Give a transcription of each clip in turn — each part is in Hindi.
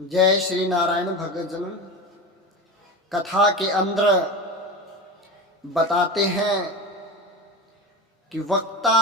जय श्री नारायण भगतजन। कथा के अंदर बताते हैं कि वक्ता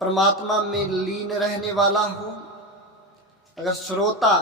परमात्मा में लीन रहने वाला हो, अगर श्रोता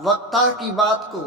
वक्ता की बात को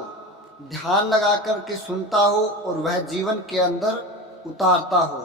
ध्यान लगा कर के सुनता हो और वह जीवन के अंदर उतारता हो,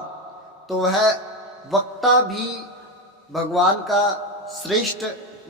तो वह वक्ता भी भगवान का श्रेष्ठ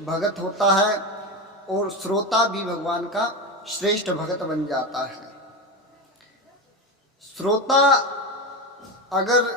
भगत होता है और श्रोता भी भगवान का श्रेष्ठ भगत बन जाता है। श्रोता अगर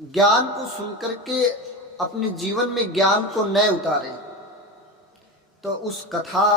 ज्ञान को सुनकर के अपने जीवन में ज्ञान को न उतारे तो उस कथा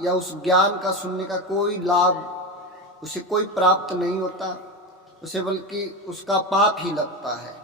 या उस ज्ञान का सुनने का कोई लाभ उसे कोई प्राप्त नहीं होता, उसे बल्कि उसका पाप ही लगता है।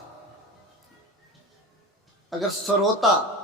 अगर श्रोता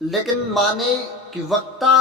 लेकिन माने कि वक्ता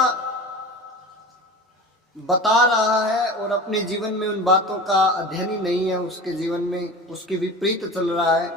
बता रहा है और अपने जीवन में उन बातों का अध्ययन ही नहीं है, उसके जीवन में उसके विपरीत चल रहा है,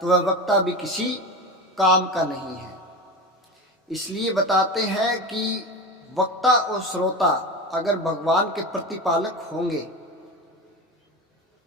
तो वह वक्ता भी किसी काम का नहीं है। इसलिए बताते हैं कि वक्ता और श्रोता अगर भगवान के प्रतिपालक होंगे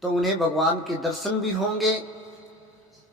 तो उन्हें भगवान के दर्शन भी होंगे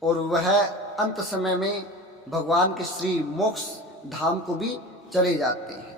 और वह अंत समय में भगवान के श्री मोक्ष धाम को भी चले जाते हैं।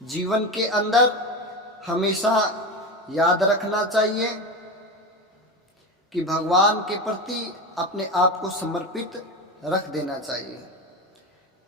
जीवन के अंदर हमेशा याद रखना चाहिए कि भगवान के प्रति अपने आप को समर्पित रख देना चाहिए।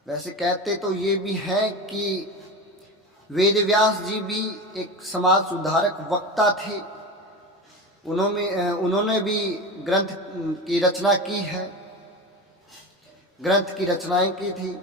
वैसे कहते तो ये भी है कि वेद व्यास जी भी एक समाज सुधारक वक्ता थे, उन्होंने भी ग्रंथ की रचना की है, ग्रंथ की रचनाएं की थी।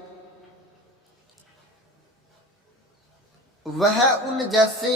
वह उन जैसे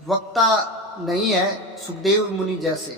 वक्ता नहीं है सुखदेव मुनि जैसे,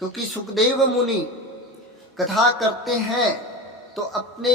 क्योंकि सुखदेव मुनि कथा करते हैं तो अपने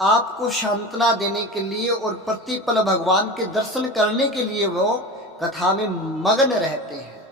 आप को सांत्वना देने के लिए और प्रतिपल भगवान के दर्शन करने के लिए वो कथा में मगन रहते हैं।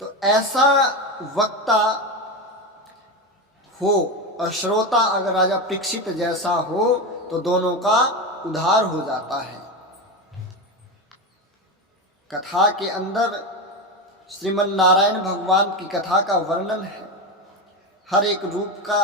तो ऐसा वक्ता हो और श्रोता अगर राजा परीक्षित जैसा हो तो दोनों का उद्धार हो जाता है। कथा के अंदर श्रीमन नारायण भगवान की कथा का वर्णन है। हर एक रूप का,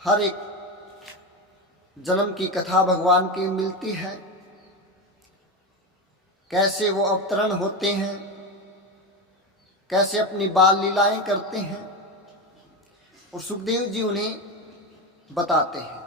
हर एक जन्म की कथा भगवान की मिलती है, कैसे वो अवतरण होते हैं, कैसे अपनी बाल लीलाएं करते हैं और सुखदेव जी उन्हें बताते हैं।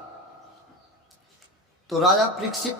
तो राजा परीक्षित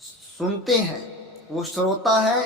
सुनते हैं, वो श्रोता है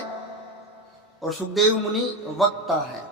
और सुखदेव मुनि वक्ता है,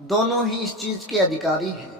दोनों ही इस चीज के अधिकारी हैं।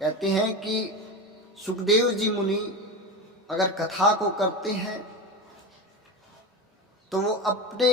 कहते हैं कि सुखदेव जी मुनि अगर कथा को करते हैं तो वो अपने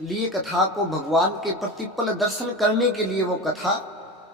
लिए कथा को भगवान के प्रतिपल दर्शन करने के लिए वो कथा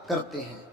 करते हैं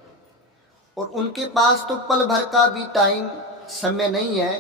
और उनके पास तो पल भर का भी टाइम समय नहीं है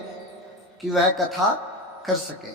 कि वह कथा कर सके।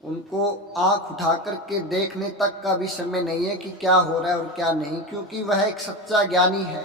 उनको आंख उठा करके देखने तक का भी समय नहीं है कि क्या हो रहा है और क्या नहीं, क्योंकि वह एक सच्चा ज्ञानी है,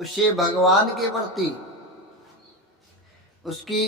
उसे भगवान के प्रति उसकी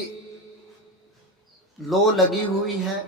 लो लगी हुई है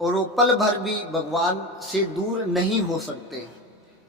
और वो पल भर भी भगवान से दूर नहीं हो सकते,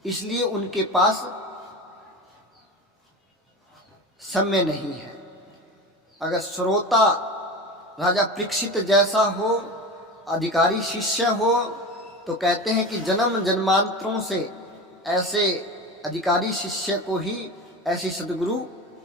इसलिए उनके पास समय नहीं है। अगर श्रोता राजा परीक्षित जैसा हो, अधिकारी शिष्य हो, तो कहते हैं कि जन्म जन्मांतरों से ऐसे अधिकारी शिष्य को ही ऐसे सद्गुरु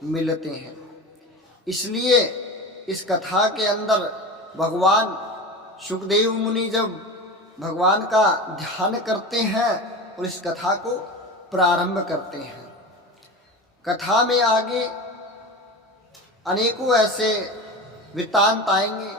मिलते हैं। इसलिए इस कथा के अंदर भगवान सुखदेव मुनि जब भगवान का ध्यान करते हैं और इस कथा को प्रारंभ करते हैं, कथा में आगे अनेकों ऐसे वृत्तांत आएंगे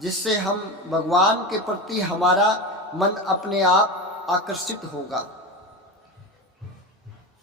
जिससे हम भगवान के प्रति हमारा मन अपने आप आकर्षित होगा।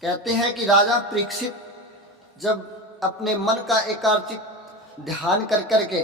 कहते हैं कि राजा परीक्षित जब अपने मन का एकाग्रचित ध्यान कर करके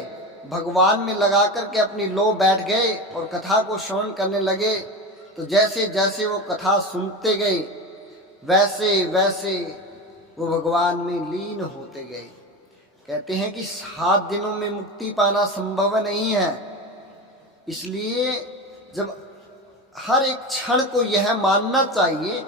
भगवान में लगा करके अपनी लो बैठ गए और कथा को श्रवण करने लगे, तो जैसे जैसे वो कथा सुनते गए वैसे वैसे वो भगवान में लीन होते गए। कहते हैं कि 7 दिनों में मुक्ति पाना संभव नहीं है। इसलिए जब हर एक क्षण को यह मानना चाहिए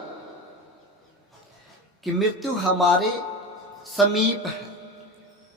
कि मृत्यु हमारे समीप है,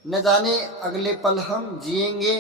न जाने अगले पल हम जिएंगे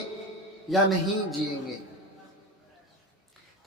या नहीं जिएंगे।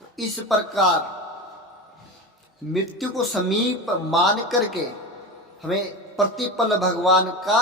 तो इस प्रकार मृत्यु को समीप मान करके हमें प्रतिपल भगवान का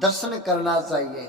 दर्शन करना चाहिए।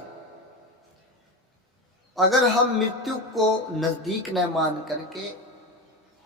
अगर हम मृत्यु को नज़दीक न मान करके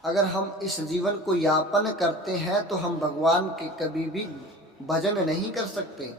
अगर हम इस जीवन को यापन करते हैं तो हम भगवान के कभी भी भजन नहीं कर सकते।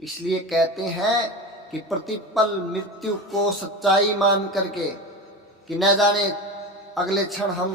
इसलिए कहते हैं कि प्रतिपल मृत्यु को सच्चाई मान करके कि न जाने अगले क्षण हम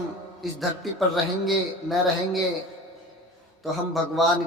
इस धरती पर रहेंगे न रहेंगे, तो हम भगवान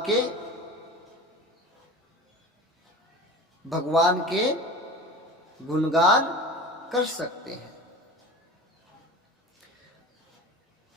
के गुणगान कर सकते हैं।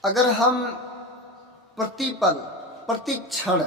अगर हम प्रतिपल प्रतिक्षण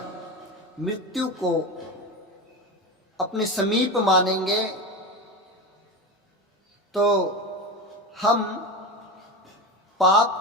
मृत्यु को अपने समीप मानेंगे तो हम पाप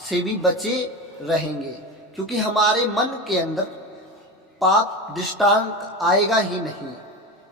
से भी बचे रहेंगे, क्योंकि हमारे मन के अंदर पाप दृष्टांत आएगा ही नहीं,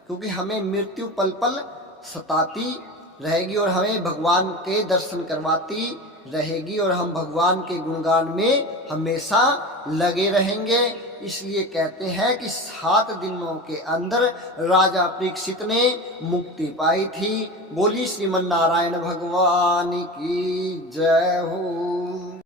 क्योंकि हमें मृत्यु पल पल सताती रहेगी और हमें भगवान के दर्शन करवाती रहेगी और हम भगवान के गुणगान में हमेशा लगे रहेंगे। इसलिए कहते हैं कि 7 दिनों के अंदर राजा परीक्षित ने मुक्ति पाई थी। बोली श्रीमन नारायण भगवान की जय हो।